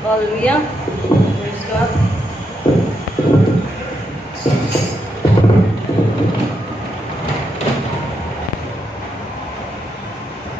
Hallelujah. Praise God.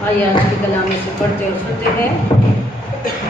आइए आज की कलाम में से पढ़ते और सुनते हैं।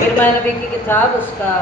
यिर्मयाह नबी की किताब उसका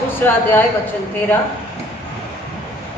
2 अध्याय वचन 13।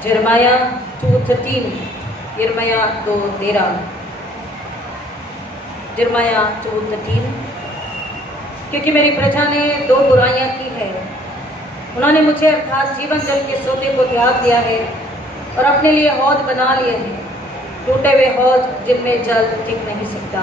यिर्मयाह 2:13। यिर्मयाह 2:13। यिर्मयाह 2:13। क्योंकि मेरी प्रजा ने 2 बुराइयां की है। उन्होंने मुझे अर्थात जीवन जल के सोते को त्याग दिया है और अपने लिए हौद बना लिए हैं, टूटे हुए हौद जिनमें जल टिक नहीं सकता।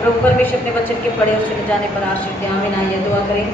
प्रभु परमेश्वर अपने वचन के पढ़े और सुने जाने पर आशीष दे। आमीन। आइए दुआ करें।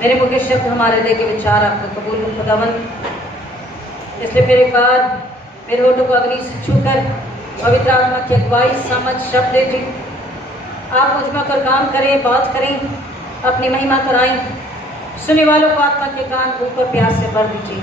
मेरे मुख के शब्द हमारे हृदय के विचार आपको कबूल हो खुदावंद, इसलिए फिर एक बार मेरे होठों को अग्नि से छूकर पवित्र आत्मा की अगुवाई समझ शब्द दे जी। आप मुझ में कर काम करें, बात करें, अपनी महिमा कराएं। सुनने वालों को आत्मा के कान भूख और प्यास से भर दीजिए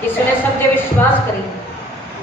कि सुने समझे विश्वास करें,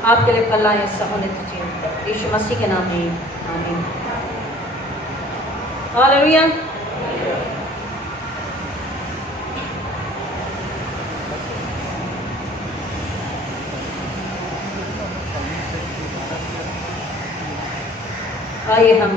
आपके लिए फल लाएं। ऐसा होने दीजिए यीशु मसीह के नाम में आमीन। हालेलुया। आइए हम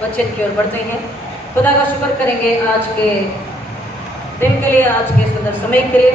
वचन की ओर बढ़ते हैं। खुदा का शुक्र करेंगे आज के दिन के लिए, आज के सुंदर समय के लिए,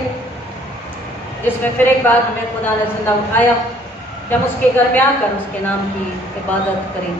जिसमें फिर एक बार हमें खुदा ने जिंदा उठाया कि हम उसके घर में आकर उसके नाम की इबादत करें।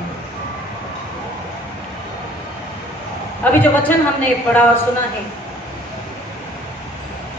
अभी जो वचन हमने पढ़ा और सुना है,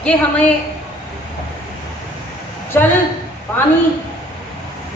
ये हमें जल, पानी,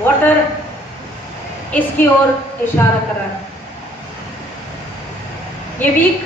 वाटर, इसकी ओर इशारा कर रहा है। ये वीक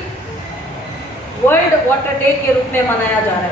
वर्ल्ड वाटर डे के रूप में मनाया जा रहा है,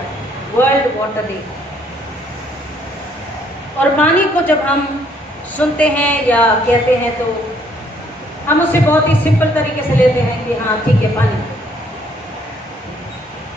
वर्ल्ड वाटर डे। और पानी को जब हम सुनते हैं या कहते हैं तो हम उसे बहुत ही सिंपल तरीके से लेते हैं कि हाँ ठीक है, पानी,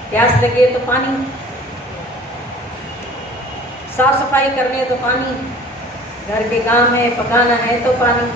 प्यास लगी है तो पानी, साफ सफाई करनी है तो पानी, घर के काम है, पकाना है तो पानी,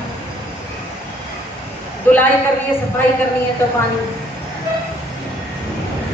धुलाई करनी है, सफाई करनी है तो पानी।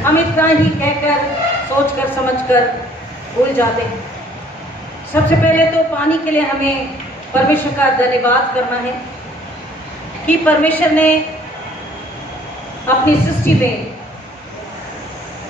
हम इतना ही कहकर, सोचकर, समझकर भूल जाते हैं। सबसे पहले तो पानी के लिए हमें परमेश्वर का धन्यवाद करना है कि परमेश्वर ने अपनी सृष्टि में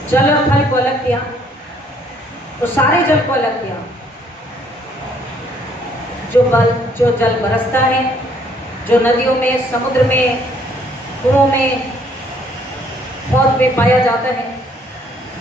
जल और थल को अलग किया, तो सारे जल को अलग किया। जो जल बरसता है, जो नदियों में, समुद्र में, कुओं में, पौध में पाया जाता है,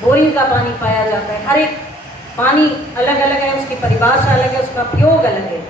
बोरिंग का पानी पाया जाता है। हर एक पानी अलग अलग है, उसकी परिभाषा अलग है, उसका उपयोग अलग है।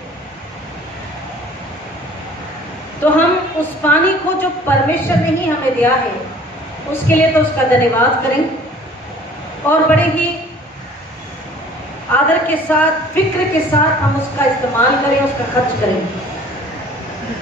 तो हम उस पानी को जो परमेश्वर ने ही हमें दिया है, उसके लिए तो उसका धन्यवाद करें और बड़े ही आदर के साथ, फिक्र के साथ हम उसका इस्तेमाल करें, उसका खर्च करें।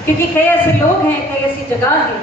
क्योंकि कई ऐसे लोग हैं, कई ऐसी जगह है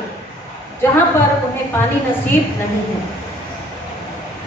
जहां पर उन्हें पानी नसीब नहीं है।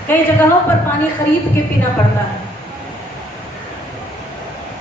कई जगहों पर पानी खरीद के पीना पड़ता है,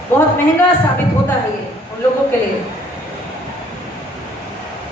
बहुत महंगा साबित होता है ये उन लोगों के लिए।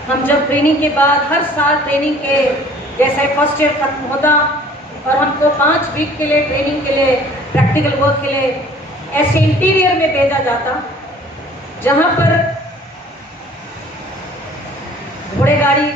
हम जब ट्रेनिंग के बाद, हर साल ट्रेनिंग के जैसे फर्स्ट ईयर खत्म होता और हमको 5 वीक के लिए ट्रेनिंग के लिए, प्रैक्टिकल वर्क के लिए ऐसे इंटीरियर में भेजा जाता जहां पर घोड़े गाड़ी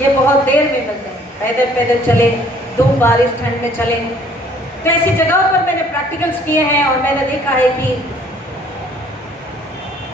ये बहुत देर में मिलते हैं, पैदल पैदल चले, धूप बारिश ठंड में चले। तो ऐसी जगहों पर मैंने प्रैक्टिकल्स किए हैं और मैंने देखा है कि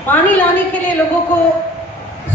पानी लाने के लिए लोगों को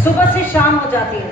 सुबह से शाम हो जाती है।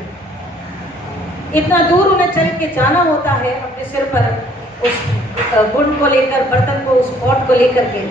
इतना दूर उन्हें चल के जाना होता है अपने सिर पर उस गुण को लेकर, बर्तन को, उस पॉट को लेकर के।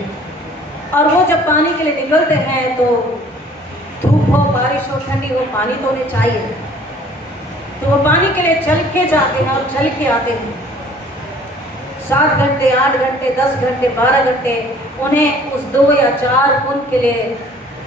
और वो जब पानी के लिए निकलते हैं तो धूप हो, बारिश हो, ठंडी हो, पानी तो उन्हें चाहिए। तो वो पानी के लिए चल के जाते हैं और चल के आते हैं। 7 घंटे, 8 घंटे, 10 घंटे, 12 घंटे उन्हें उस 2 या 4 गुण के लिए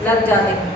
लग जाते हैं।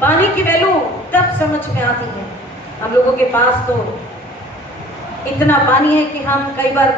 पानी की वैल्यू तब समझ में आती है। हम लोगों के पास तो इतना पानी है कि हम कई बार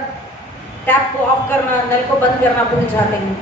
टैप को ऑफ करना, नल को बंद करना भूल जाते हैं।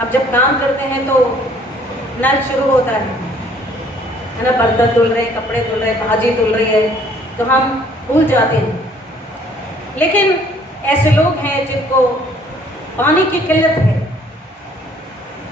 अब जब काम करते हैं तो नल शुरू होता है ना, बर्तन धुल रहे, कपड़े धुल रहे, भाजी धुल रही है, तो हम भूल जाते हैं। लेकिन ऐसे लोग हैं जिनको पानी की किल्लत है,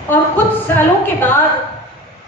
और कुछ सालों के बाद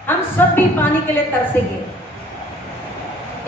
हम सब भी पानी के लिए तरसेंगे।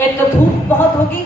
एक तो धूप बहुत होगी,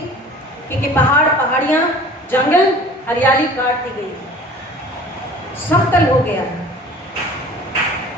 क्योंकि पहाड़, पहाड़ियां, जंगल, हरियाली काट दी गई, समतल हो गया है।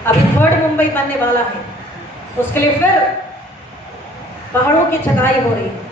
अभी 3rd मुंबई बनने वाला है, उसके लिए फिर पहाड़ों की छटाई हो रही है।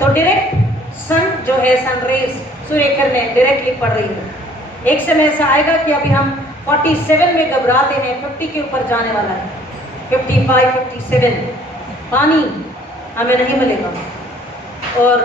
तो डायरेक्ट सन जो है, सनरेज, सूर्य किरणें डायरेक्टली पड़ रही है। एक समय ऐसा आएगा कि अभी हम 47 में घबराते हैं, 50 के ऊपर जाने वाला है, 55, 57। पानी हमें नहीं मिलेगा। और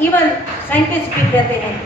इवन साइंटिस्ट भी कहते हैं,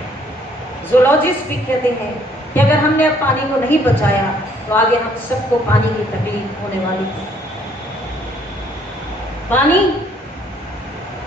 जूलॉजिस्ट भी कहते हैं कि अगर हमने अब पानी को नहीं बचाया तो आगे हम सबको पानी की तकलीफ होने वाली है। पानी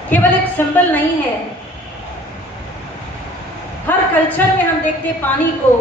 केवल एक सिंबल नहीं है। हर कल्चर में हम देखते हैं पानी को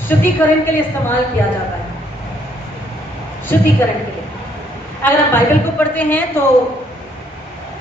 शुद्धिकरण के लिए इस्तेमाल किया जाता है, शुद्धिकरण के लिए। अगर हम बाइबल को पढ़ते हैं तो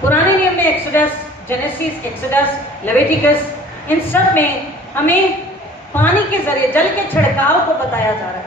पुराने नियम में एक्सोडस, जेनेसिस, एक्सोडस, लेविटिकस, इन सब में हमें पानी के जरिए जल के छिड़काव को बताया जा रहा है।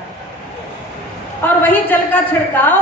और वही जल का छिड़काव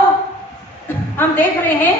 हम देख रहे हैं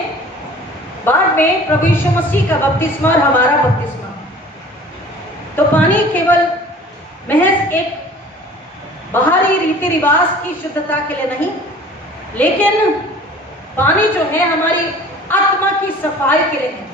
बाद में प्रभु यीशु मसीह का बपतिस्मा और हमारा बपतिस्मा। तो पानी केवल महज एक बाहरी रीति रिवाज की शुद्धता के लिए नहीं, लेकिन पानी जो है हमारी आत्मा की सफाई के लिए है,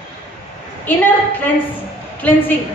इनर क्लेंजिंग,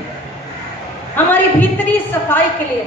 हमारी भीतरी सफाई के लिए।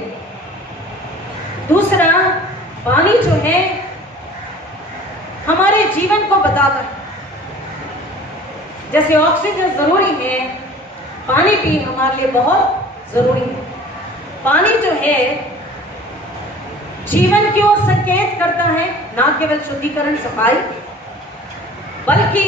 दूसरा, पानी जो है हमारे जीवन को बताता है। जैसे ऑक्सीजन जरूरी है, पानी भी हमारे लिए बहुत जरूरी है। पानी जो है जीवन की ओर संकेत करता है, ना केवल शुद्धिकरण, सफाई, बल्कि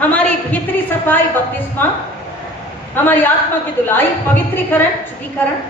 हमारी भीतरी सफाई, बपतिस्मा, हमारी आत्मा की धुलाई, पवित्रीकरण, शुद्धिकरण,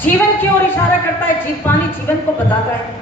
जीवन की ओर इशारा करता है। पानी जीवन को बताता है,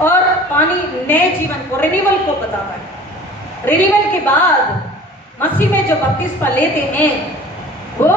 और पानी नए जीवन को, रिन्यूअल को बताता है। रिन्यूअल के बाद मसीह में जो बपतिस्मा लेते हैं वो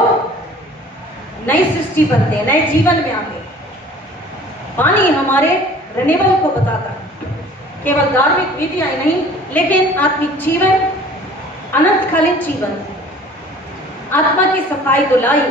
नई सृष्टि बनते हैं, नए जीवन में आते हैं। पानी हमारे रिन्यूअल को बताता है, केवल धार्मिक विधियां नहीं, लेकिन आत्मिक जीवन, अनंतकालीन जीवन, आत्मा की सफाई, धुलाई,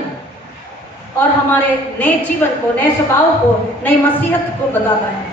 और हमारे नए जीवन को, नए स्वभाव को, नई मसीहत को बताता है।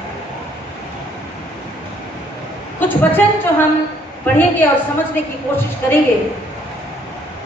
कुछ वचन जो हम पढ़ेंगे और समझने की कोशिश करेंगे।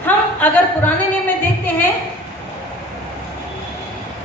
हम अगर पुराने नियम में देखते हैं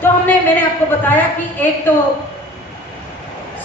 तो मैंने आपको बताया कि एक तो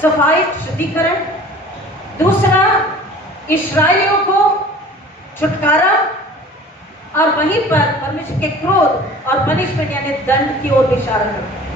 सफाई, शुद्धिकरण, दूसरा इस्राएलियों को छुटकारा, और वहीं पर परमेश्वर के क्रोध और पनिशमेंट यानी दंड की ओर इशारा करता है।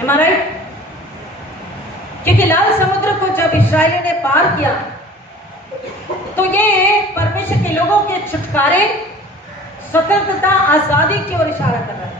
Am I right? क्योंकि लाल समुद्र को जब इस्राएलियों ने पार किया तो ये परमेश्वर के लोगों के छुटकारे, स्वतंत्रता, आजादी की ओर इशारा कर रहा है,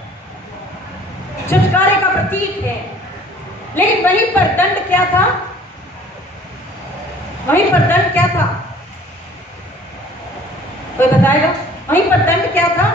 छुटकारे का प्रतीक है। लेकिन वहीं पर दंड क्या था? वहीं पर दंड क्या था? कोई बताएगा? वहीं पर दंड क्या था?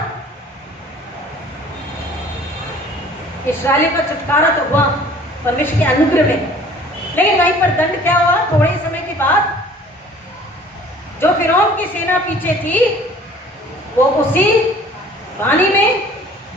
इस्राएली का छुटकारा तो हुआ परमेश्वर के अनुग्रह में, लेकिन वहीं पर दंड क्या हुआ? थोड़े समय के बाद जो फिरौन की सेना पीछे थी वो उसी पानी में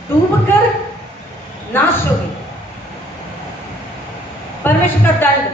डूबकर नाश हो गई। परमेश्वर का दंड,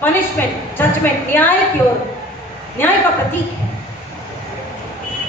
पनिशमेंट, जजमेंट, न्याय की ओर, न्याय का प्रतीक है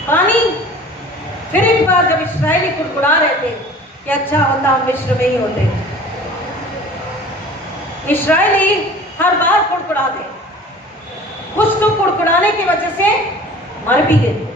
पानी। फिर एक बार जब इस्राएली कुड़कुड़ा रहे थे कि अच्छा होता हम मिस्र में ही होते, इस्राएली हर बार कुड़कुड़ाते, कुछ तो कुड़कुड़ाने की वजह से मर भी गए,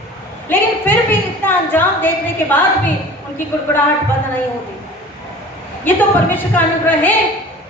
लेकिन फिर भी इतना अंजाम देखने के बाद भी उनकी कुड़कुड़ाहट बंद नहीं होती। ये तो परमेश्वर का अनुग्रह है।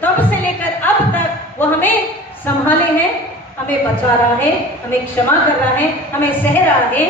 तब से लेकर अब तक वो हमें संभाले हैं, हमें बचा रहा है, हमें क्षमा कर रहा है, हमें सह रहा है,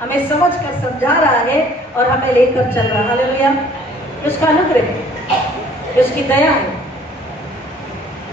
हमें समझ कर समझा रहा है और हमें लेकर चल रहा है। हालेलुया! उसका अनुग्रह है, उसकी दया है।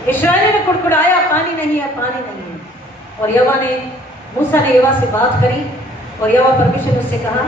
इस्राएलियों ने कुड़कुड़ाया, पानी नहीं है, पानी नहीं है। और यहोवा ने, मूसा ने यहोवा से बात करी और यहोवा परमेश्वर ने उससे कहा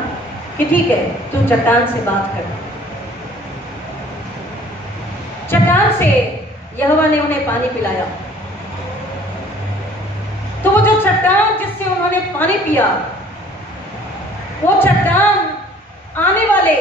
कि ठीक है, तू चट्टान से बात कर। चट्टान से यहोवा ने उन्हें पानी पिलाया। तो वो जो चट्टान जिससे उन्होंने पानी पिया, वो चट्टान आने वाले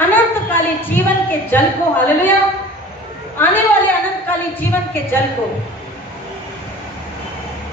अनंतकालीन जीवन के जल को, हालेलुया, आने वाले अनंतकालीन जीवन के जल को,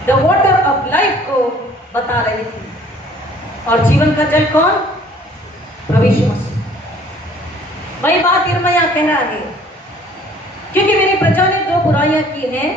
द वाटर ऑफ लाइफ को बता रही थी। और जीवन का जल कौन? प्रभु यीशु मसीह। वही बात यिर्मयाह कह रहा है, क्योंकि मेरी प्रजा ने दो बुराइयां की हैं,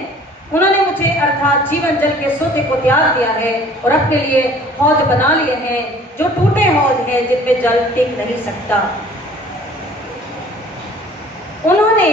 उन्होंने मुझे अर्थात जीवन जल के सोते को त्याग दिया है और अपने लिए हौज बना लिए हैं, जो टूटे हौज हैं जिनमें जल टिक नहीं सकता। उन्होंने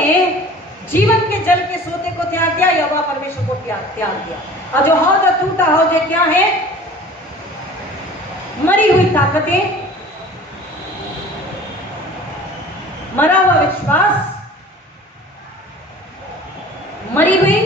जीवन के जल के सोते को त्याग दिया, यहोवा परमेश्वर को त्याग दिया। और जो हौज और टूटा हौज है क्या है? मरी हुई ताकतें, मरा हुआ विश्वास, मरी हुई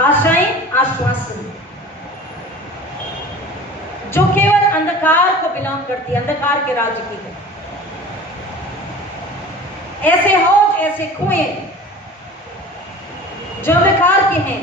आशाएं, आश्वासन, जो केवल अंधकार को बिलोंग करती है, अंधकार के राज्य की है। ऐसे हौज, ऐसे कुएं जो अंधकार के हैं।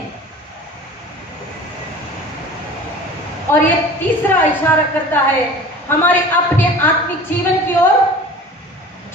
और ये तीसरा इशारा करता है हमारे अपने आत्मिक जीवन की ओर,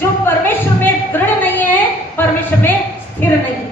जो परमेश्वर में दृढ़ नहीं है, परमेश्वर में स्थिर नहीं है।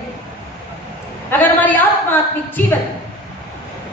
अगर हमारी आत्मिक जीवन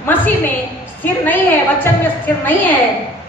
मसीह में स्थिर नहीं है, वचन में स्थिर नहीं है,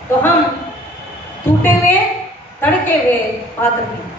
तो हम टूटे हुए, तड़के हुए पात्र हैं।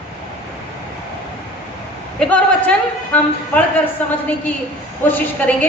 एक और वचन हम पढ़कर समझने की कोशिश करेंगे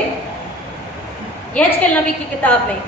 यहेजकेल नबी की किताब में।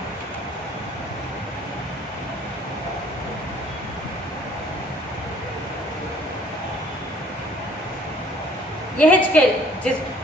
यहेजकेल,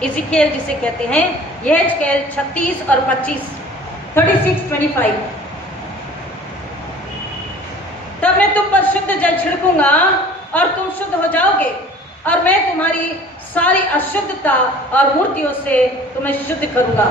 इज़िकिएल जिसे कहते हैं, यहेजकेल 36 और 25, 36-25। तब मैं तुम पर शुद्ध जल छिड़कूंगा और तुम शुद्ध हो जाओगे, और मैं तुम्हारी सारी अशुद्धता और मूर्तियों से तुम्हें शुद्ध करूंगा।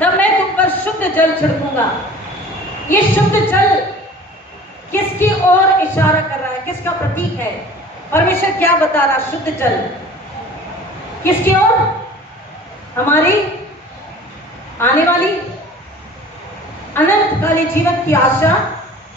तब मैं तुम पर शुद्ध जल छिड़कूंगा। ये शुद्ध जल किसकी ओर इशारा कर रहा है? किसका प्रतीक है? परमेश्वर क्या बता रहा? शुद्ध जल किसकी ओर? हमारी आने वाली अनंतकालीन जीवन की आशा,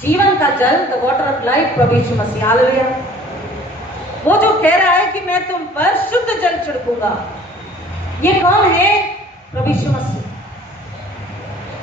जीवन का जल, द वाटर ऑफ लाइफ, प्रभु यीशु मसीह। हालेलुया। वो जो कह रहा है कि मैं तुम पर शुद्ध जल छिड़कूंगा, ये कौन है? प्रभु यीशु मसीह।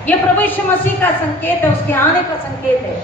ये प्रभु यीशु मसीह का संकेत है, उसके आने का संकेत है,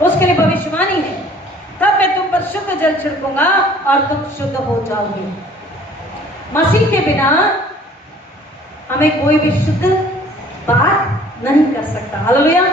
उसके लिए भविष्यवाणी है। तब मैं तुम पर शुद्ध जल छिड़कूंगा और तुम शुद्ध हो जाओगे। मसीह के बिना हमें कोई भी शुद्ध बात नहीं कर सकता। हालेलुया।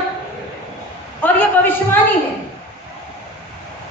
और यह भविष्यवाणी है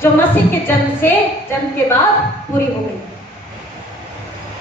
जो मसीह के जन्म के बाद पूरी हो गई।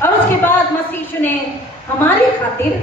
और उसके बाद मसीह यीशु ने हमारी खातिर,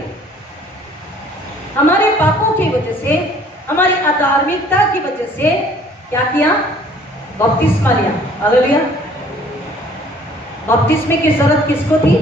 हमारे पापों की वजह से, हमारी अधार्मिकता की वजह से क्या किया? बपतिस्मा लिया। हालेलुया। बपतिस्मे की जरूरत किसको थी?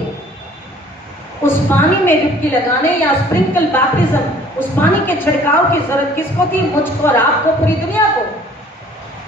उस पानी में डुबकी लगाने या स्प्रिंकल बैप्टिज्म, उस पानी के छिड़काव की जरूरत किसको थी? मुझको और आपको, पूरी दुनिया को,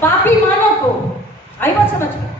पापी मानव को। आई बात समझ में?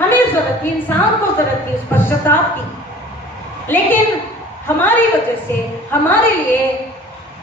हमें जरूरत थी, इंसान को जरूरत थी उस पश्चाताप की। लेकिन हमारी वजह से, हमारे लिए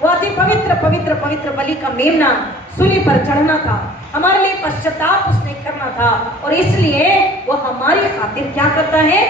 वो अति पवित्र पवित्र पवित्र बलि का मेमना सूली पर चढ़ना था। हमारे लिए पश्चाताप उसने करना था, और इसलिए वो हमारी खातिर क्या करता है?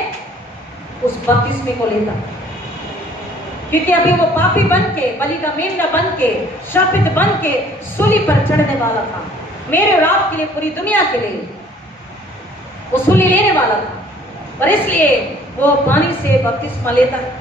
उस बपतिस्मे को लेता। क्योंकि अभी वो पापी बन के, बलि का मेमना बन के, शापित बन के सूली पर चढ़ने वाला था। मेरे और आपके लिए, पूरी दुनिया के लिए वो सूली लेने वाला था। और इसलिए वो पानी से बपतिस्मा लेता है,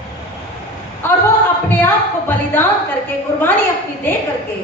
और वो अपने आप को बलिदान करके, कुर्बानी अपनी दे करके,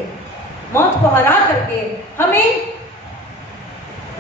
मौत को हरा करके हमें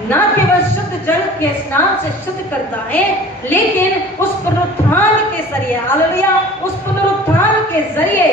न केवल शुद्ध जल के स्नान से शुद्ध करता है, लेकिन उस पुनरुत्थान के जरिए, हालेलुया, उस पुनरुत्थान के जरिए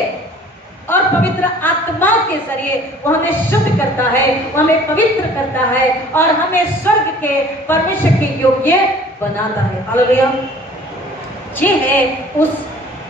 और पवित्र आत्मा के जरिए वो हमें शुद्ध करता है, वो हमें पवित्र करता है, और हमें स्वर्ग के परमेश्वर के योग्य बनाता है। हालेलुया। ये है उस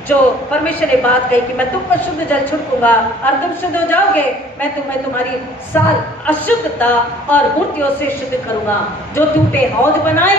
जो परमेश्वर ने बात कही कि मैं तुम पर शुद्ध जल छिड़कूंगा और तुम शुद्ध हो जाओगे, मैं तुम्हें तुम्हारी सारी अशुद्धता और मूर्तियों से शुद्ध करूंगा। जो टूटे हौज बनाए,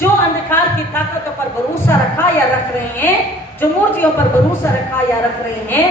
जो अंधकार की ताकतों पर भरोसा रखा या रख रहे हैं, जो मूर्तियों पर भरोसा रखा या रख रहे हैं,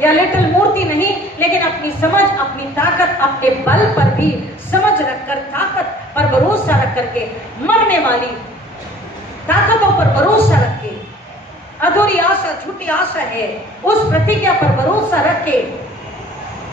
या लिटिल मूर्ति नहीं लेकिन अपनी समझ, अपनी ताकत, अपने बल पर भी समझ रखकर, ताकत पर भरोसा रख करके, मरने वाली ताकतों पर भरोसा रख के, अधूरी आशा, झूठी आशा है, उस प्रतिज्ञा पर भरोसा रख के,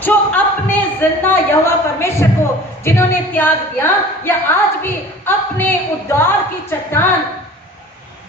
जो अपने जिंदा यहोवा परमेश्वर को जिन्होंने त्याग दिया, या आज भी अपने उद्धार की चट्टान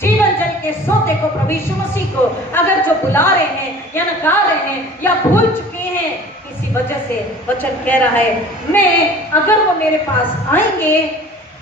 जीवन जल के सोते को, प्रभु यीशु मसीह को अगर जो बुला रहे हैं या नकार रहे हैं या भूल चुके हैं किसी वजह से, वचन कह रहा है मैं, अगर वो मेरे पास आएंगे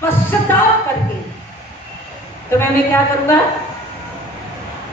पश्चाताप करके, तो मैं क्या करूंगा?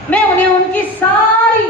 मैं उन्हें उनकी सारी,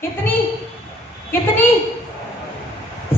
कितनी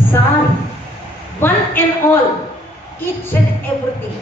सारी, one and all, each and everything,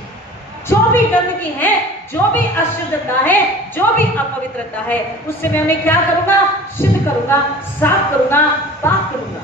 जो भी गंदगी है, जो भी अशुद्धता है, जो भी अपवित्रता है, उससे मैं उन्हें क्या करूंगा? शुद्ध करूंगा, साफ करूंगा, पाक करूंगा,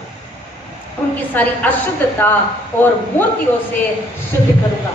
उनकी सारी अशुद्धता और मूर्तियों से शुद्ध करूंगा।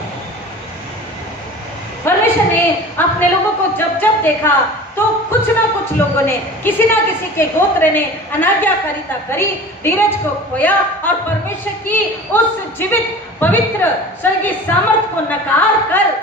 परमेश्वर ने अपने लोगों को जब जब देखा तो कुछ ना कुछ लोगों ने, किसी ना किसी के गोत्र ने अनाज्ञाकारिता करी, धीरज को खोया और परमेश्वर की उस जीवित पवित्र स्वर्गीय सामर्थ को नकार कर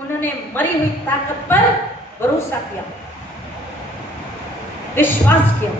उन्होंने मरी हुई ताकत पर भरोसा किया, विश्वास किया।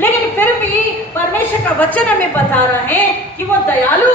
लेकिन फिर भी परमेश्वर का वचन हमें बता रहा है कि वो दयालु,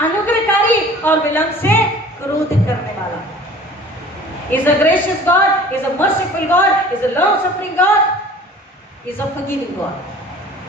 अनुग्रहकारी और विलंब से क्रोध करने वाला। Is a gracious God, is a merciful God, is a long-suffering God, is a forgiving God,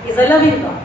is a loving God।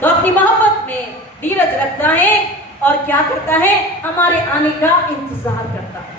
तो अपनी मोहब्बत में धीरज रखता है और क्या करता है? हमारे आने का इंतजार करता है।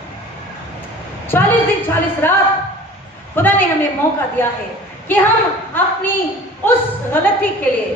40 दिन 40 रात खुदा ने हमें मौका दिया है कि हम अपनी उस गलती के लिए,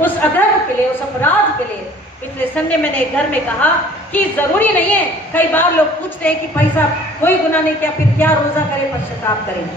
उस अधर्म के लिए, उस अपराध के लिए, पिछले संडे मैंने घर में कहा कि जरूरी नहीं है, कई बार लोग पूछते हैं कि भाई साहब कोई गुनाह नहीं किया, फिर क्या रोजा करें, पश्चाताप करें?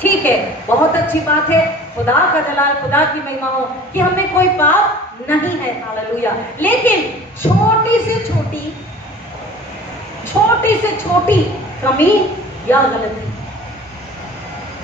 ठीक है, बहुत अच्छी बात है, खुदा का जलाल, खुदा की महिमा हो कि हमें कोई पाप नहीं है, हालेलुया। लेकिन छोटी से छोटी कमी या गलती,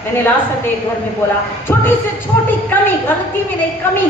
मैंने लास्ट संडे घर में बोला, छोटी से छोटी कमी, गलती भी नहीं, कमी,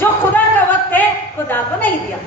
जो खुदा का वक्त है खुदा को नहीं दिया,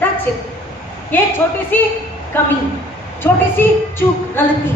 दैट्स इट। ये छोटी सी कमी, छोटी सी चूक, गलती,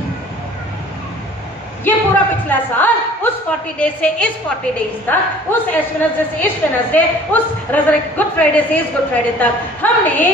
ये पूरा पिछला साल उस 40 डेज से इस 40 डेज तक, उस एश वेडनेसडे से इस वेडनेसडे, उस रेजरेक्ट गुड फ्राइडे से इस गुड फ्राइडे तक हमने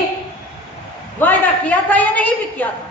वायदा किया था या नहीं भी किया था?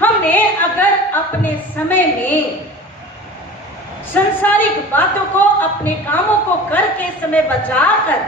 हमने अगर अपने समय में संसारिक बातों को, अपने कामों को करके समय बचाकर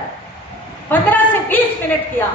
15 से 20 मिनट किया,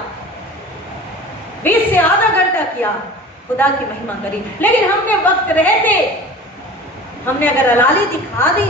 20 से आधा घंटा किया, खुदा की महिमा करी। लेकिन हमने वक्त रहते, हमने अगर हलाली दिखा दी,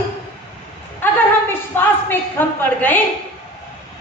अगर हम विश्वास में कम पड़ गए,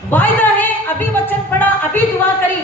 वायदा है, अभी वचन पढ़ा, अभी दुआ करी,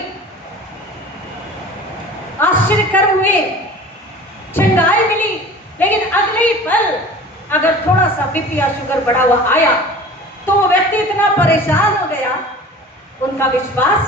आश्चर्य कर्म हुए, चंगाई मिली, लेकिन अगले ही पल अगर थोड़ा सा बीपी या शुगर बढ़ा हुआ आया तो वो व्यक्ति इतना परेशान हो गया, उनका विश्वास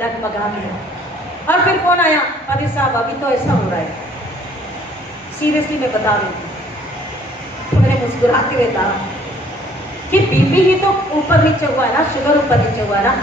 डगमगा गया। और फिर फोन आया, अरे साहब अभी तो ऐसा हो रहा है, सीरियसली मैं बता रही हूँ। तो मैंने मुस्कुराते हुए कहा कि बीपी ही तो ऊपर नीचे हुआ है ना, शुगर ऊपर नीचे हुआ है ना,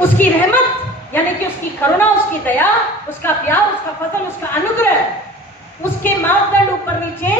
उसकी रहमत यानी कि उसकी करुणा, उसकी दया, उसका प्यार, उसका फजल, उसका अनुग्रह, उसके मापदंड ऊपर नीचे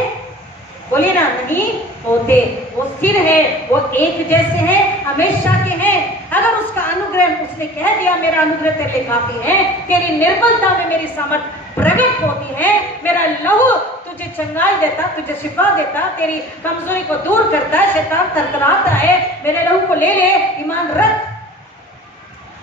बोलिए ना नहीं होते, वो स्थिर है, वो एक जैसे हैं, हमेशा के हैं। अगर उसका अनुग्रह, उसने कह दिया मेरा अनुग्रह तेरे लिए काफी है, तेरी निर्बलता में मेरी सामर्थ प्रकट होती है, मेरा लहू तुझे चंगाई देता, तुझे शिफा देता, तेरी कमजोरी को दूर करता है, शैतान थरथराता है, मेरे लहू को ले ले, ईमान रख,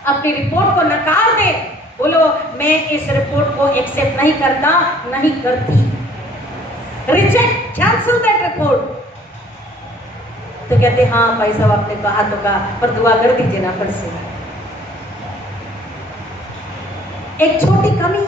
अपनी रिपोर्ट को नकार दे, बोलो मैं इस रिपोर्ट को एक्सेप्ट नहीं करता, नहीं करती, रिजेक्ट, कैंसिल दैट रिपोर्ट। तो कहते हाँ भाई साहब आपने कहा तो कहा, पर दुआ कर दीजिए ना फिर से। एक छोटी कमी,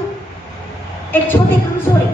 एक छोटी कमजोरी,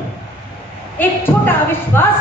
एक छोटा अविश्वास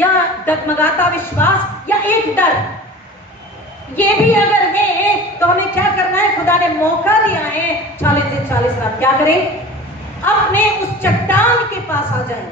या डगमगाता विश्वास या एक डर, ये भी अगर है तो हमें क्या करना है? खुदा ने मौका दिया है 40 दिन 40 रात, क्या करें? अपने उस चट्टान के पास आ जाएं,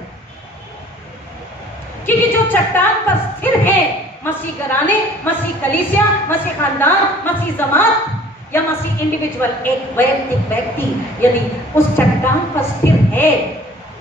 क्योंकि जो चट्टान पर स्थिर है, मसीह घराने, मसीह कलीसिया, मसीह खानदान, मसीह जमात या मसीह इंडिविजुअल, एक वैयक्तिक व्यक्ति यदि उस चट्टान पर स्थिर है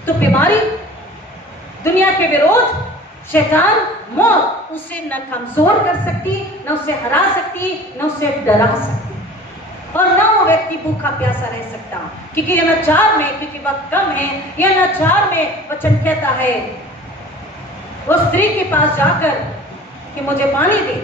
तो बीमारी, दुनिया के विरोध, शैतान, मौत उसे न कमजोर कर सकती, न उसे हरा सकती, न उसे डरा सकती, और न वो व्यक्ति भूखा प्यासा रह सकता। क्योंकि यह लाचार में, क्योंकि वक्त कम है, यह लाचार में वचन कहता है वो स्त्री के पास जाकर कि मुझे पानी दे,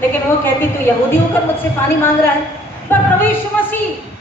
लेकिन वो कहती तो यहूदी होकर मुझसे पानी मांग रहा है। पर प्रभु यीशु मसीह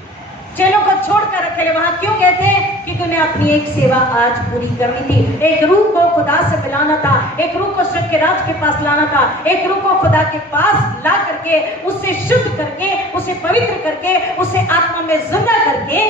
चेलों को छोड़कर रखे वहां क्यों कहते हैं? क्योंकि उन्हें अपनी एक सेवा आज पूरी करनी थी। एक रूह को खुदा से मिलाना था, एक रूह को स्वर्ग के राज के पास लाना था, एक रूह को खुदा के पास ला करके उसे शुद्ध करके, उसे पवित्र करके, उसे आत्मा में जिंदा करके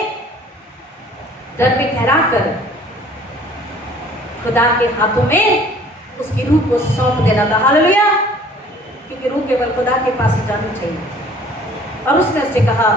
घर में ठहरा कर खुदा के हाथों में उसकी रूह को सौंप देना था। हालेलुया! क्योंकि रूह केवल खुदा के पास ही जानी चाहिए। और उसने उससे कहा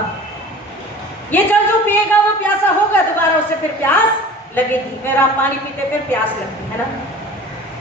ये जल जो पिएगा वो प्यासा होगा, दोबारा उसे फिर प्यास लगेगी। फिर आप पानी पीते फिर प्यास लगती है ना।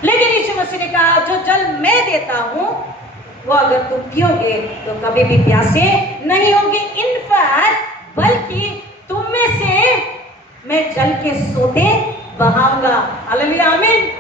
लेकिन यीशु मसीह ने कहा जो जल मैं देता हूं वो अगर तुम पियोगे तो कभी भी प्यासे नहीं होगे। इनफैक्ट बल्कि तुम में से मैं जल के सोते बहाऊंगा। हालेलुया, आमीन।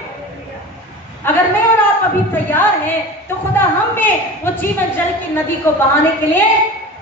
अगर मैं और आप अभी तैयार हैं तो खुदा हम में वो जीवन जल की नदी को बहाने के लिए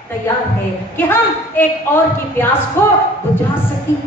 तैयार है कि हम एक और की प्यास को बुझा सकें।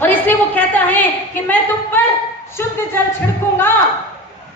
और इसलिए वो कहता है कि मैं तुम पर शुद्ध जल छिड़कूंगा,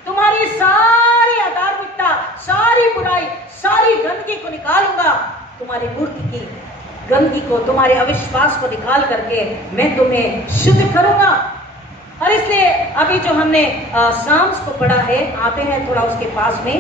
तुम्हारी सारी अधार्मिकता, सारी बुराई, सारी गंदगी को निकालूंगा, तुम्हारी मूर्ति की गंदगी को, तुम्हारे अविश्वास को निकाल करके मैं तुम्हें शुद्ध करूंगा। और इसलिए अभी जो हमने साम्स को पढ़ा है, आते हैं थोड़ा उसके पास में,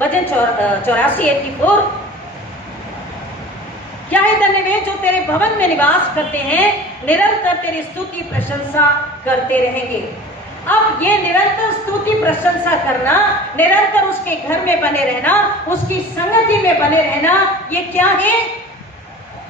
भजन 84 84। क्या है धन्य वे जो तेरे भवन में निवास करते हैं, निरंतर तेरी स्तुति प्रशंसा करते रहेंगे। अब ये निरंतर स्तुति प्रशंसा करना, निरंतर उसके घर में बने रहना, उसकी संगति में बने रहना, ये क्या है?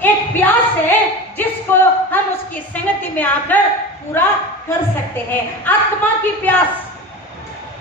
एक प्यास है जिसको हम उसकी संगति में आकर पूरा कर सकते हैं। आत्मा की प्यास,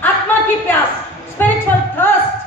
आत्मा की प्यास, स्पिरिचुअल थर्स्ट।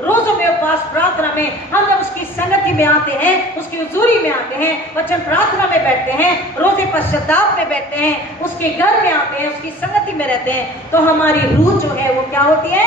रोजों में उपवास प्रार्थना में हम जब उसकी संगति में आते हैं, उसकी हुजूरी में आते हैं, वचन प्रार्थना में बैठते हैं, रोजे पश्चाताप में बैठते हैं, उसके घर में आते हैं, उसकी संगति में रहते हैं, तो हमारी रूह जो है वो क्या होती है?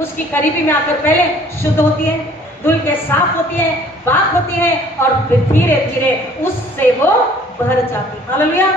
उसकी करीबी में आकर पहले शुद्ध होती है, धुल के साफ होती है, पाक होती है, और फिर धीरे धीरे उससे वो भर जाती। हालेलुया!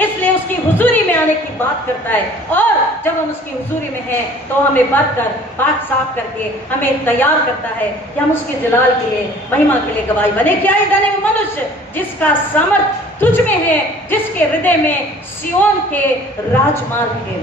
इसलिए उसकी हुजूरी में आने की बात करता है। और जब हम उसकी हुजूरी में हैं तो हमें भरकर, पाक साफ करके हमें तैयार करता है कि हम उसके जलाल के लिए, महिमा के लिए गवाही बने। क्या है धन्य मनुष्य जिसका सामर्थ तुझ में है, जिसके हृदय में सियोन के राजमार्ग है।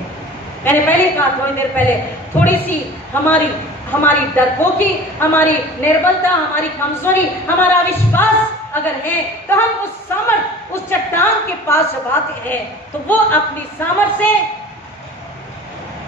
मैंने पहले कहा, थोड़ी देर पहले, थोड़ी सी हमारी डरपोकी, हमारी निर्बलता, हमारी कमजोरी, हमारा विश्वास अगर है तो हम उस सामर्थ, उस चट्टान के पास जब आते हैं तो वो अपनी सामर्थ से,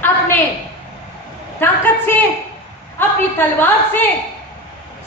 अपने ताकत से, अपनी तलवार से,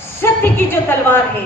सत्य की जो तलवार है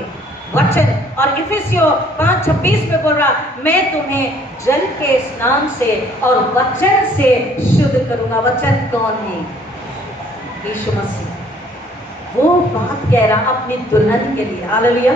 वचन, और इफिसियों 5:26 में बोल रहा, मैं तुम्हें जल के स्नान से और वचन से शुद्ध करूंगा। वचन कौन है? यीशु मसीह। वो बात कह रहा अपनी दुल्हन के लिए। हालेलुया!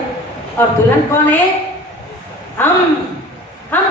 और दुल्हन कौन है? हम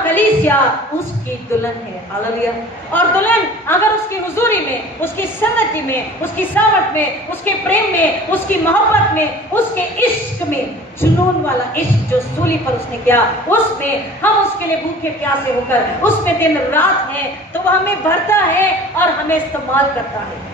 कलीसिया उसकी दुल्हन है। हालेलुया! और दुल्हन अगर उसकी हुजूरी में, उसकी संगति में, उसकी सामर्थ में, उसके प्रेम में, उसकी मोहब्बत में, उसके इश्क में, जुनून वाला इश्क जो सूली पर उसने किया, उसमें हम उसके लिए भूखे प्यासे होकर उसमें दिन रात हैं, तो वह हमें भरता है और हमें इस्तेमाल करता है।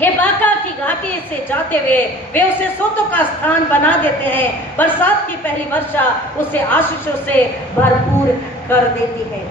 हे बाका की घाटी से जाते हुए वे उसे सोतों का स्थान बना देते हैं। बरसात की पहली वर्षा उसे आशीषों से भरपूर कर देती है।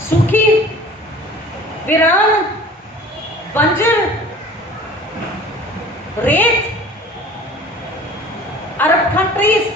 सूखी, वीरान, बंजर रेत, अरब कंट्रीज,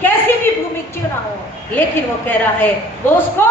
कैसी भी भूमि क्यों ना हो, लेकिन वो कह रहा है वो उसको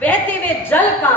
बहते हुए जल का,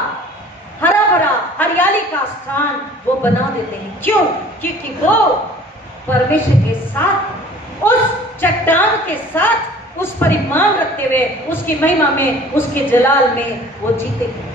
हरा भरा हरियाली का स्थान वो बना देते हैं। क्यों? क्योंकि वो परमेश्वर के साथ, उस चट्टान के साथ, उस पर ईमान रखते हुए उसकी महिमा में, उसके जलाल में वो जीते हैं।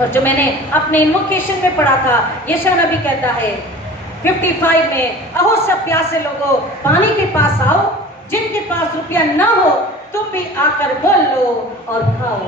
और जो मैंने अपने इन्वोकेशन में पढ़ा था, यशायाह नबी कहता है 55 में, अहो सब प्यासे लोगों पानी के पास आओ, जिनके पास रुपया ना हो तुम भी आकर बोल लो और खाओ।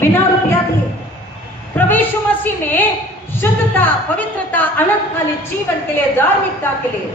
बिना रुपया दिए प्रभु यीशु मसीह ने शुद्धता, पवित्रता, अनंतकालीन जीवन के लिए, धार्मिकता के लिए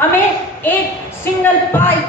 हमें एक सिंगल पाई,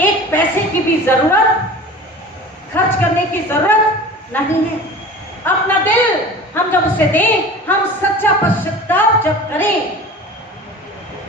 एक पैसे की भी जरूरत, खर्च करने की जरूरत नहीं है। अपना दिल हम जब उसे दें, हम सच्चा पश्चाताप जब करें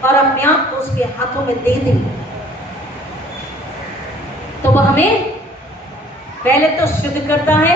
और अपने आप को उसके हाथों में दे दें, तो वह हमें पहले तो शुद्ध करता है,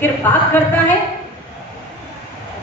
फिर पाक करता है,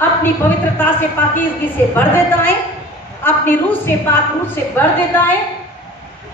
अपनी पवित्रता से, पाकीज़गी से भर देता है, अपनी रूह से, पाक रूह से भर देता है,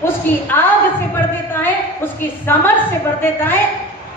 उसकी आग से भर देता है, उसकी सामर्थ से भर देता है,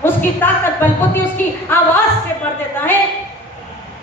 उसकी ताकत, बलबुद्धि, उसकी आवाज से भर देता है,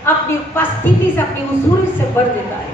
अपनी उपस्थिति से, अपनी हुजूरी से भर देता है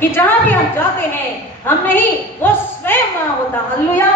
कि जहां भी हम जाते हैं, हम नहीं, वो स्वयं वहां होता। हालेलुया।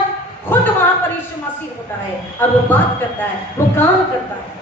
खुद वहां पर यीशु मसीह होता है और वो बात करता है, वो काम करता है।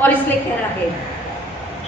और इसलिए कह रहा है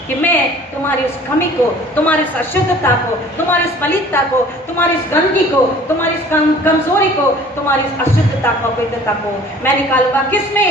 कि मैं तुम्हारी उस कमी को, तुम्हारी उस अशुद्धता को, तुम्हारी उस मलिनता को, तुम्हारी इस गंदगी को, तुम्हारी इस कमजोरी को, तुम्हारी इस अशुद्धता को, अपवित्रता को मैं निकालूंगा। किसमें?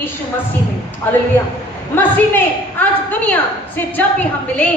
यीशु मसीह में। हालेलुया। मसीह में। आज दुनिया से जब भी हम मिले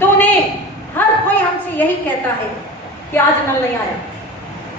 तो उन्हें हर कोई हमसे यही कहता है कि आज नल नहीं आया।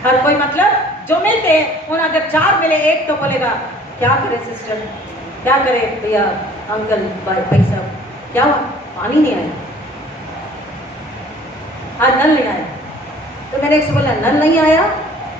हर कोई मतलब जो मिलते हैं उन, अगर 4 मिले, एक तो बोलेगा क्या करे सिस्टर, क्या करे भैया, अंकल, भाई साहब, क्या हुआ? पानी नहीं आया, आज नल नहीं आया। तो मैंने एक से बोला नल नहीं आया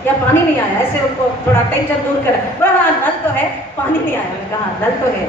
या पानी नहीं आया, ऐसे उनको थोड़ा टेंशन दूर करा। बोला हाँ नल तो है, पानी नहीं आया। मैंने कहा नल तो है,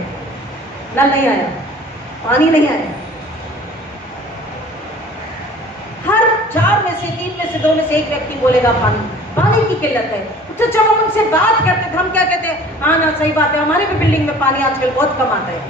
नल नहीं आया, पानी नहीं आया। हर 4 में से 3 में से 2 में से एक व्यक्ति बोलेगा पानी की किल्लत है। तो जब हम उनसे बात करते थे, हम क्या कहते हैं? हाँ ना, सही बात है, हमारी भी बिल्डिंग में पानी आजकल बहुत कम आता है,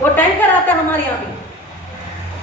वो टैंकर आता है हमारे यहाँ भी।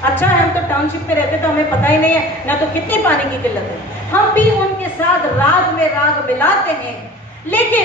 अच्छा है, हम तो टाउनशिप में रहते तो हमें पता ही नहीं है ना तो कितनी पानी की किल्लत है। हम भी उनके साथ राग में राग मिलाते हैं, लेकिन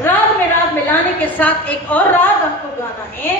राग में राग मिलाने के साथ एक और राग हमको गाना है,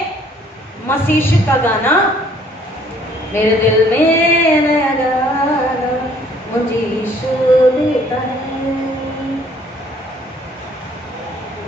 मसीह का गाना, मेरे दिल में नया गाना मुझे यीशु देता है।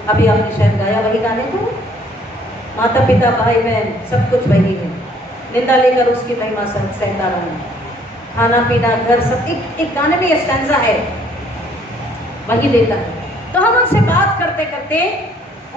अभी आपने शायद गाया वही गाने को, माता पिता भाई बहन सब कुछ वही है, निंदा लेकर उसकी महिमा सहता रहूं, खाना पीना घर सब, एक गाने में स्टैंजा है, वही देता है। तो हम उनसे बात करते करते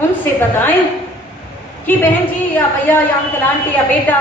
उनसे बताएं कि बहन जी या भैया या अंकल आंटी या बेटा,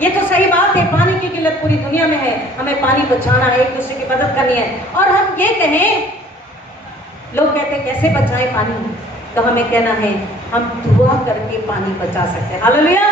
ये तो सही बात है, पानी की किल्लत पूरी दुनिया में है, हमें पानी बचाना है, एक दूसरे की मदद करनी है। और हम ये कहें, लोग कहते हैं कैसे बचाएं पानी, तो हमें कहना है हम दुआ करके पानी बचा सकते हैं। हालेलुया।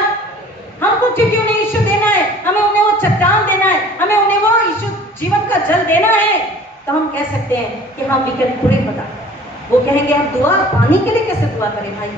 हमको क्योंकि उन्हें यीशु देना है, हमें उन्हें वो चट्टान देना है, हमें उन्हें वो यीशु जीवन का जल देना है, तो हम कह सकते हैं कि हम we can pray for that. वो कहेंगे हम दुआ पानी के लिए कैसे दुआ करें भाई?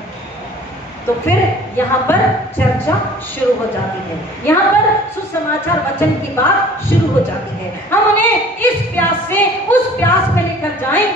तो फिर यहाँ पर चर्चा शुरू हो जाती है, यहाँ पर सुसमाचार वचन की बात शुरू हो जाती है। हम उन्हें इस प्यास से उस प्यास में लेकर जाएं,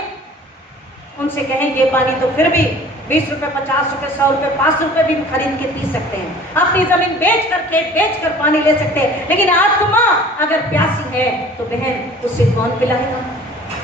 उनसे कहेंगे पानी तो फिर भी 20 रुपए, 50 रुपए, 100 रुपए, 500 रुपए भी खरीद के पी सकते हैं, अपनी जमीन बेच कर, खेत बेच कर पानी ले सकते हैं। लेकिन आत्मा अगर प्यासी है तो बहन उसे कौन पिलाएगा?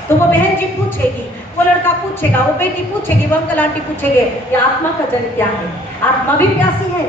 तो वो बहन जी पूछेगी, वो लड़का पूछेगा, वो बेटी पूछेगी, वो अंकल आंटी पूछेंगे कि आत्मा का जल क्या है? आत्मा भी प्यासी है।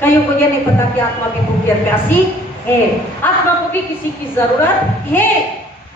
कईयों को ये नहीं पता कि आत्मा भी भूखी और प्यासी है, आत्मा को भी किसी की जरूरत है।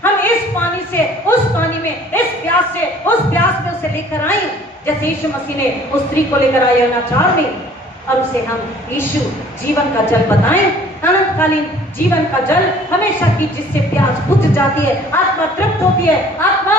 हम इस पानी से उस पानी में, इस प्यास से उस प्यास में उसे लेकर आए, जैसे यीशु मसीह ने उस स्त्री को लेकर आए यूहन्ना 4 में, और उसे हम यीशु जीवन का जल बताएं, अनंतकालीन जीवन का जल, हमेशा की जिससे प्यास बुझ जाती है, आत्मा तृप्त होती है, आत्मा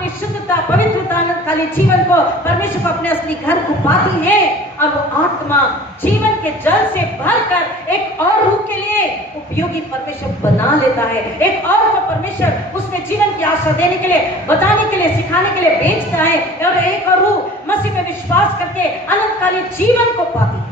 अपनी शुद्धता, पवित्रता, अनंतकालीन जीवन को, परमेश्वर को अपने असली घर को पाती है और वो आत्मा जीवन के जल से भरकर एक और रूह के लिए उपयोगी परमेश्वर बना लेता है। एक और को परमेश्वर उसमें जीवन की आशा देने के लिए, बताने के लिए, सिखाने के लिए भेजता है और एक और रूह मसीह में विश्वास करके अनंतकालीन जीवन को पाती है।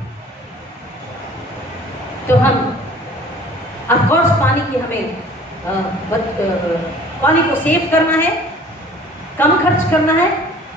तो हम ऑफकोर्स पानी की हमें पानी को सेव करना है, कम खर्च करना है,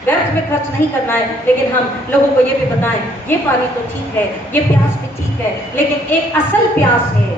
व्यर्थ में खर्च नहीं करना है, लेकिन हम लोगों को ये भी बताएं ये पानी तो ठीक है, ये प्यास भी ठीक है, लेकिन एक असल प्यास है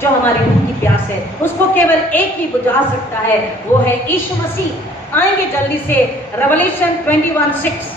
जो हमारी रूह की प्यास है, उसको केवल एक ही बुझा सकता है, वो है यीशु मसीह। आएंगे जल्दी से रेवलेशन 21:6,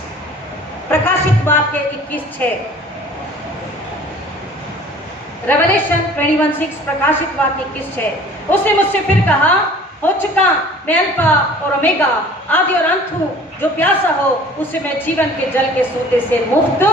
प्रकाशित वाक्य 21:6, रेवलेशन 21:6, प्रकाशित वाक्य 21:6। उसने मुझसे फिर कहा, हो चुका, मैं अल्फा और ओमेगा, आदि और अंत हूँ, जो प्यासा हो उसे मैं जीवन के जल के सोते से मुफ्त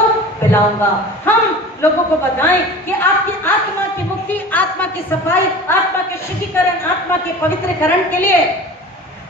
पिलाऊंगा। हम लोगों को बताएं कि आपकी आत्मा की मुक्ति, आत्मा की सफाई, आत्मा के शुद्धिकरण, आत्मा के पवित्रकरण के लिए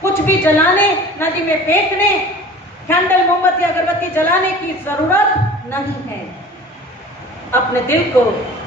कुछ भी जलाने, नदी में फेंकने, कैंडल, मोमबत्ती, अगरबत्ती जलाने की जरूरत नहीं है। अपने दिल को,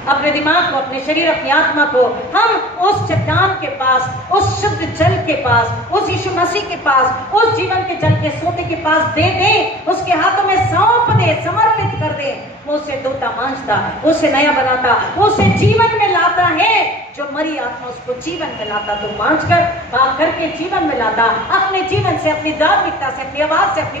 अपने दिमाग को, अपने शरीर, अपनी आत्मा को हम उस चट्टान के पास, उस शुद्ध जल के पास, उस यीशु मसीह के पास, उस जीवन के जल के सोते के पास दे दें, उसके हाथों में सौंप दे, समर्पित कर दे। वो उसे धोता, मांजता, उसे नया बनाता, उसे जीवन में लाता है। जो मरी आत्मा उसको जीवन में लाता, तो मांझ कर पाक करके जीवन में लाता, अपने जीवन से, अपनी धार्मिकता से, अपनी आवाज से, अपनी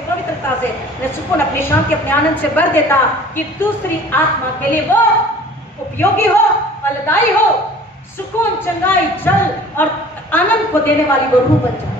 पवित्रता से, अपने सुकून, अपनी शांति, अपने आनंद से भर देता कि दूसरी आत्मा के लिए वो उपयोगी हो, फलदायी हो, सुकून, चंगाई, जल और आनंद को देने वाली वो रूह बन जाए।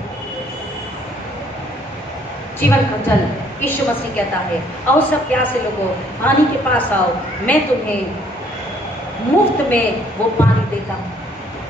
जीवन का जल यीशु मसीह कहता है, आओ सब प्यासे लोगों, पानी के पास आओ, मैं तुम्हें मुफ्त में वो पानी देता हूं।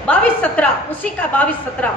22:17, उसी का 22:17,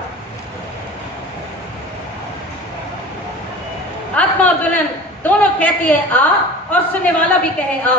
आत्मा और दुल्हन दोनों कहती है आ, और सुनने वाला भी कहे आ।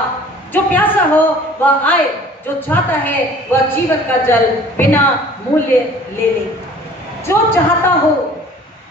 जो प्यासा हो वह आए, जो चाहता है वह जीवन का जल बिना मूल्य ले ले। जो चाहता हो,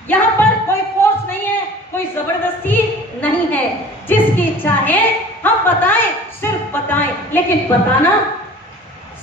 यहाँ पर कोई फोर्स नहीं है, कोई जबरदस्ती नहीं है। जिसकी इच्छा है हम बताएं, सिर्फ बताएं, लेकिन बताना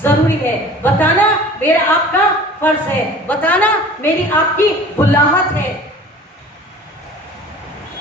जरूरी है। बताना मेरा आपका फर्ज है, बताना मेरी आपकी बुलाहट है।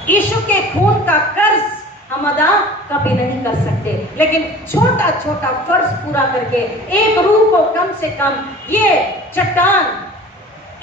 यीशु के खून का कर्ज हम अदा कभी नहीं कर सकते, लेकिन छोटा छोटा फर्ज पूरा करके एक रूह को कम से कम, ये चट्टान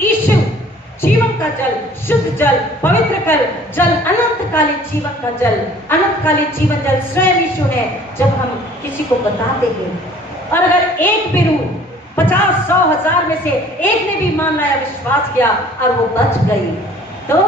यीशु, जीवन का जल, शुद्ध जल, पवित्र जल, अनंतकालीन जीवन का जल, अनंतकालीन जीवन जल स्वयं यीशु है। जब हम किसी को बताते हैं, और अगर एक भी रूह 50, 100, 1000 में से एक ने भी मान लाया, विश्वास किया और वो बच गई, तो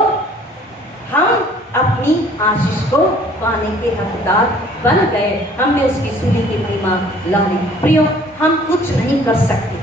हम अपनी आशीष को पाने के हकदार बन गए। हमने उसकी सूली की महिमा ला ली। प्रियो, हम कुछ नहीं कर सकते,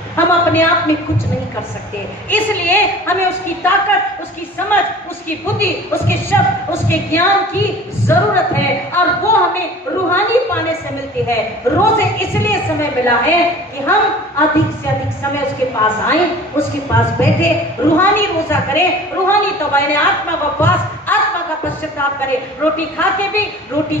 हम अपने आप में कुछ नहीं कर सकते, इसलिए हमें उसकी ताकत, उसकी समझ, उसकी बुद्धि, उसके शब्द, उसके ज्ञान की जरूरत है, और वो हमें रूहानी पाने से मिलती है। रोजे इसलिए समय मिला है कि हम अधिक से अधिक समय उसके पास आए, उसके पास बैठे, रूहानी रोजा करें, रूहानी तौबा, आत्मा का उपवास, आत्मा का पश्चाताप करें, रोटी खा के भी, रोटी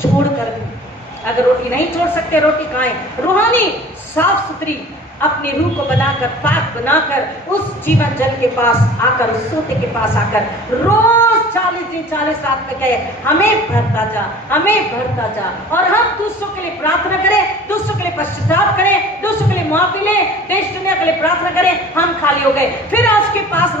छोड़ कर भी। अगर रोटी नहीं छोड़ सकते, रोटी खाएं, रूहानी साफ सुथरी अपनी रूह को बनाकर, पाक बनाकर, उस जीवन जल के पास आकर, उस सोते के पास आकर रोज 40 दिन 40 रात में कहे, हमें भरता जा, हमें भरता जा। और हम दूसरों के लिए प्रार्थना करें, दूसरों के लिए पश्चाताप करें, दूसरों के लिए माफी लें, देश दुनिया के लिए प्रार्थना करें। हम खाली हो गए, फिर उसके पास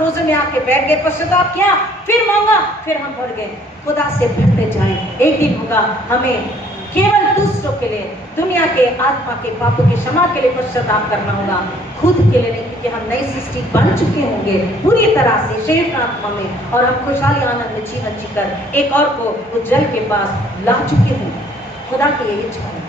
रोजे में आके बैठ गए, पश्चाताप किया, फिर मांगा, फिर हम भर गए। खुदा से भरते जाएं। एक दिन होगा हमें केवल दूसरों के लिए, दुनिया के, आत्मा के, पापों की क्षमा के लिए पश्चाताप करना होगा, खुद के लिए नहीं, क्योंकि हम नई सृष्टि बन चुके होंगे पूरी तरह से शरीर आत्मा में, और हम खुशहाली आनंद में जीवन जीकर एक और को उस जल के पास ला चुके होंगे। खुदा की यही इच्छा है।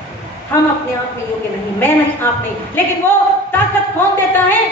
हम अपने आप में योग्य नहीं, मैं नहीं, आप नहीं, लेकिन वो ताकत कौन देता है?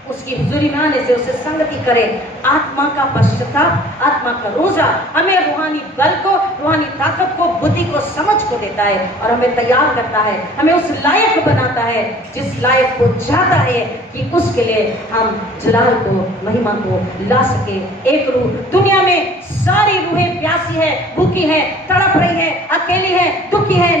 उसकी हुजूरी में आने से, उससे संगति करें। आत्मा का पश्चाताप, आत्मा का रोजा हमें रूहानी बल को, रूहानी ताकत को, बुद्धि को, समझ को देता है और हमें तैयार करता है, हमें उस लायक बनाता है जिस लायक को चाहता है कि उसके लिए हम जलाल को, महिमा को ला सके। एक रूह, दुनिया में सारी रूहें प्यासी है, भूखी है, तड़प रही है, अकेली है, दुखी है,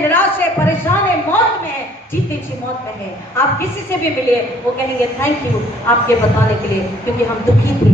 निराश है, परेशान है, मौत में है, जीते जी मौत में है। आप किसी से भी मिले, वो कहेंगे थैंक यू आपके बताने के लिए, क्योंकि हम दुखी थे,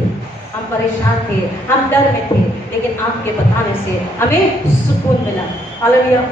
हम परेशान थे, हम डर में थे, लेकिन आपके बताने से हमें सुकून मिला। हालेलुया।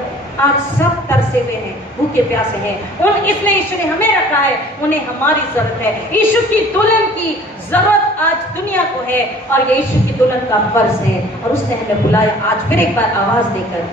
आज सब तरसे हुए हैं, भूखे प्यासे हैं, उन इसलिए यीशु ने हमें रखा है, उन्हें हमारी जरूरत है। यीशु की दुल्हन की जरूरत आज दुनिया को है और ये यीशु की दुल्हन का फर्ज है और उसने हमें बुलाया आज फिर एक बार आवाज देकर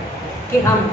कि हम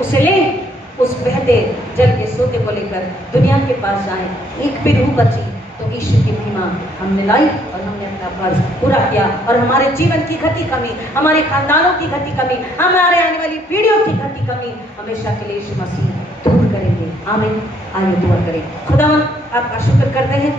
उसे लें, उस बहते जल के सोते को लेकर दुनिया के पास जाएं। एक भी रूह बची तो यीशु की महिमा हमने लाई और हमने अपना फर्ज पूरा किया और हमारे जीवन की घटी कमी, हमारे खानदानों की घटी कमी, हमारे आने वाली पीढ़ियों की घटी कमी हमेशा के लिए यीशु मसीह दूर करेंगे। आमीन। आइए दुआ करें। खुदावन आपका शुक्र करते हैं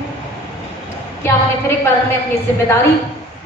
कि आपने फिर एक बार हमें अपनी जिम्मेदारी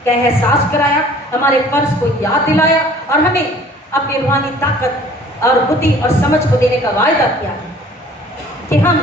का एहसास कराया, हमारे फर्ज को याद दिलाया और हमें अपनी रूहानी ताकत और बुद्धि और समझ को देने का वायदा किया कि हम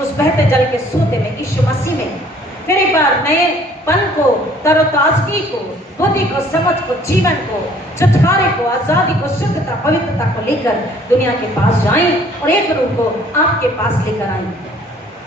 उस बहते जल के सोते में, यीशु मसीह में फिर एक बार नए पन को, तरोताजगी को, बुद्धि को, समझ को, जीवन को, छुटकारे को, आजादी को, शुद्धता, पवित्रता को लेकर दुनिया के पास जाएं और एक रूह को आपके पास लेकर आएं।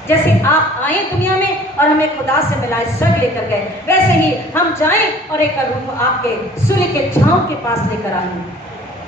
जैसे आप आए दुनिया में और हमें खुदा से मिलाए, स्वर्ग लेकर गए, वैसे ही हम जाएं और एक रूह को आपके सूली के छांव के पास लेकर आएं।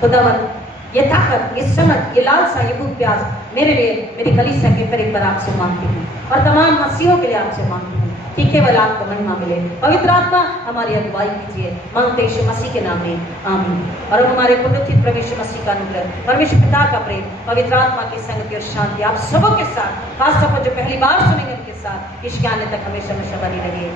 खुदावन ये ताकत, ये समझ, ये लालसा, ये भूख प्यास मेरे लिए, मेरी कलीसिया के फिर एक बार आपसे मांगती हूँ और तमाम मसीहों के लिए आपसे मांगती हूँ कि केवल आपको महिमा मिले। पवित्र आत्मा हमारी अगुवाई कीजिए, मांगते यीशु मसीह के नाम में आमीन। और हमारे पुण्योत्थित प्रभु यीशु मसीह का अनुग्रह, परमेश्वर पिता का प्रेम, पवित्र आत्मा की संगति और शांति आप सबों के साथ, खासतौर पर जो पहली बार सुनेंगे उनके साथ इस आने तक हमेशा हमेशा बनी रहिए।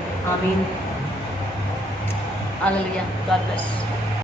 आमीन। हालेलुया। God bless.